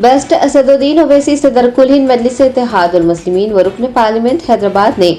Best Asaduddin Owaisi सदर कुल हिंद मजलिस इत्तेहादुल मुस्लिमीन व रुकन पार्लियामेंट हैदराबाद ने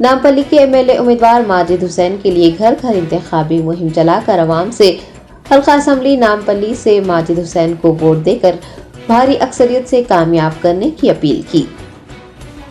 नामपल्ली के एमएलए उम्मीदवार माजिद हुसैन के लिए घर घर इंतखाबी मुहिम चलाकर अवाम से हल्का असम्बली नामपल्ली से माजिद हुसैन को वोट देकर भारी अक्सरियत से कामयाब करने की अपील की।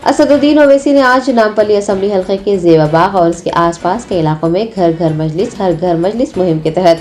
असदुद्दीन ओवैसी ने आज नामपल्ली असम्बली हल्के के जेवाबाग और इसके आसपास के इलाकों में घर घर मजलिस हर घर मजलिस मुहिम के तहत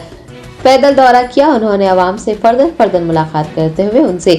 पैदल दौरा किया। उन्होंने आवाम से फर्दन फर्दन मुलाकात करते हुए उनसे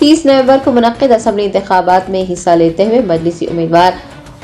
30 नवंबर को मुनक्किद असम्बली इंतखाबात में हिस्सा लेते हुए मजलिसी उम्मीदवार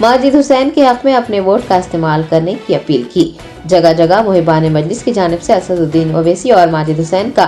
माजिद हुसैन के हक में अपने वोट का इस्तेमाल करने की अपील की। जगह जगह मुहिबान मजलिस की जानिब से असदुद्दीन ओवैसी और माजिद हुसैन का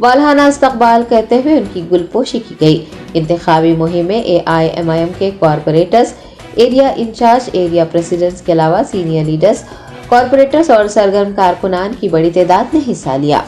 वालहाना इस्तकबाल करते हुए उनकी गुलपोशी की गई। इंतखाबी मुहिम में AIMIM के corporators, area in-charge, area presidents के अलावा सीनियर लीडर्स, कॉरपोरेटर्स और सरगर्म कारकुनान की बड़ी तादाद ने हिस्सा लिया।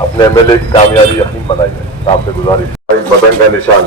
अपने MLA की कामयाबी यकीन बनाइए। आपसे गुजारिश, बटन का निशान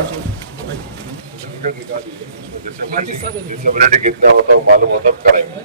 डिसेबिलिटी कितना होता है वो मालूम होता है, करेंगे।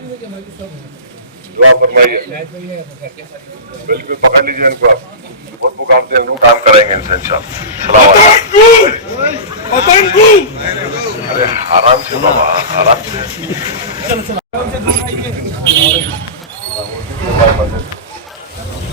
दुआ फरमाइए, बिल्कुल पकड़ लीजिए इनको, आप बहुत पुकारते हैं, काम करेंगे इनसे इंशाअल्लाह। अरे आराम से बाबा, आराम से।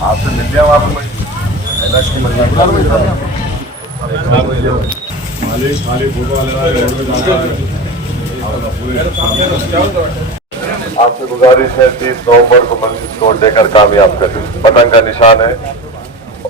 आपसे मिल जाए वहाँ पर आपसे गुजारिश है 30 नवंबर को मस्जिद वोट देकर कामयाब करें। बटन का निशान है,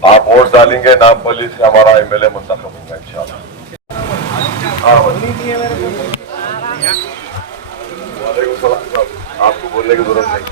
आप वोट डालेंगे, नामपल्ली से हमारा MLA मुंतखब होगा इंशाअल्लाह। आपको बोलने की जरूरत नहीं,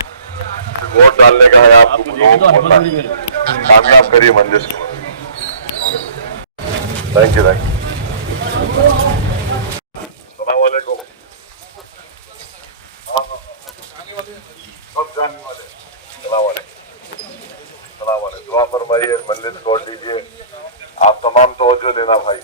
वोट डालने का है आपको, बोलना है। कामयाब करिए मजलिस को। Thank you, thank you. अस्सलाम वालेकुम। सब जाने वाले, अस्सलाम वालेकुम, अस्सलाम वालेकुम। दुआ फरमाइए, मजलिस को वोट दीजिए। आप तमाम तवज्जो देना भाई,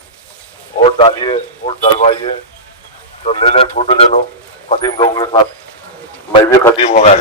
वोट डालिए, वोट डलवाइए। तो ले ले, फोटो ले लो खतीम लोगों के साथ। मैं भी खतीम हो गया।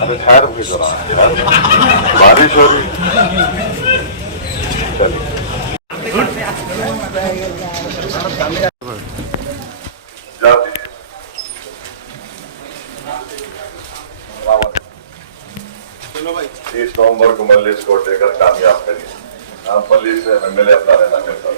अरे खैर भी जरा, बारिश हो रही। चलिए जा दीजिए। 30 नवंबर को मजलिस को देकर कामयाब करिए। नामपल्ली से MLA अपना रहना करता,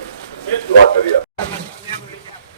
दुआ करिए।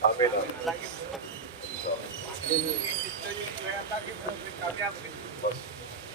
आमीन।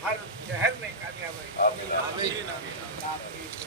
हर शहर में कामयाब है।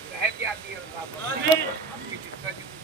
शहर की आती है आपकी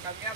कामयाब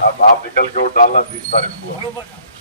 अब आप निकल के वोट डालना 30 तारीख को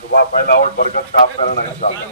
सुबह, पहला वोट बरकत का आप करना इंशाअल्लाह।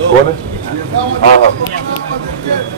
कौन है? हाँ हाँ,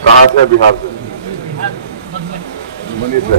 कहाँ से? बिहार से। मनीष है।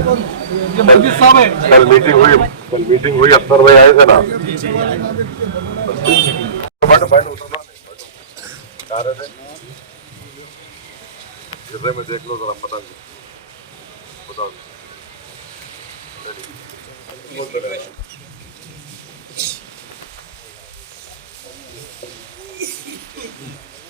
कल मीटिंग हुई, अख्तर भाई आए थे ना। गिर्रे में देख लो जरा, पता नहीं बता दो।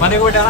मने को बेटा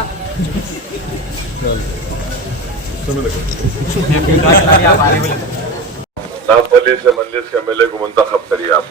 नामपल्ली से मजलिस के MLA को मुंतखब करिए आप।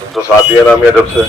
तुम तो साथी है नाम, जब से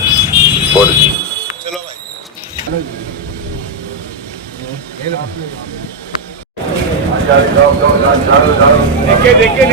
बोलिए। चलो भाई, देखिए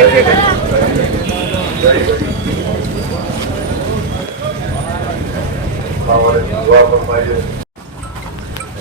दुआ फरमाइए।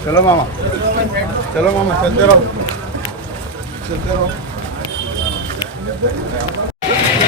चलो मामा, चलो मामा, चलते रहो, चलते रहो।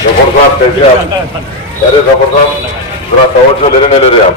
जफर साहब कैसे आप? अरे जफर साहब जरा तवज्जो ले रहे आप?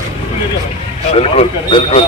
बिल्कुल बिल्कुल,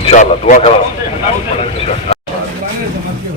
इंशाल्लाह दुआ करा।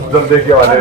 उधर देखिए वाले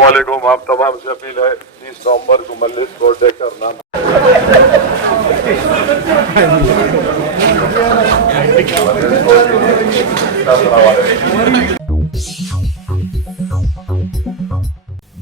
वालेकुम। आप तमाम से अपील है 30 नवंबर को मजलिस को देखकर नाम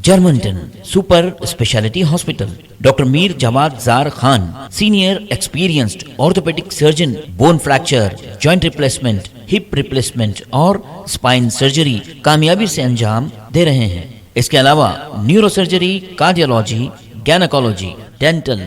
Germanten super speciality hospital, doctor Mir Jawad Zar Khan, senior experienced orthopedic surgeon, bone fracture, joint replacement, hip replacement और स्पाइन सर्जरी कामयाबी से अंजाम दे रहे हैं। इसके अलावा neuro surgery, cardiology, gynaecology, dental,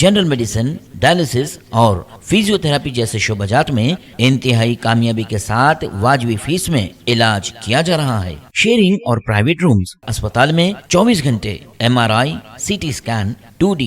general medicine, dialysis और फिजियोथेरेपी जैसे शोबाजात में इंतहाई कामयाबी के साथ वाजबी फीस में इलाज किया जा रहा है। शेयरिंग और प्राइवेट रूम्स, अस्पताल में 24 घंटे MRI, CT scan, 2D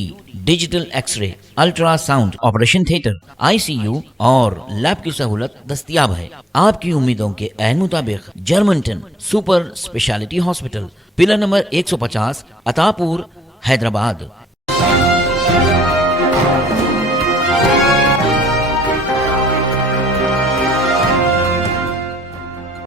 digital x-ray, ultrasound, operation theatre, ICU और लैब की सहूलत दस्तयाब है। आपकी उम्मीदों के ऐन मुताबिक Germanten super speciality hospital, pillar number 150, Attapur, Hyderabad.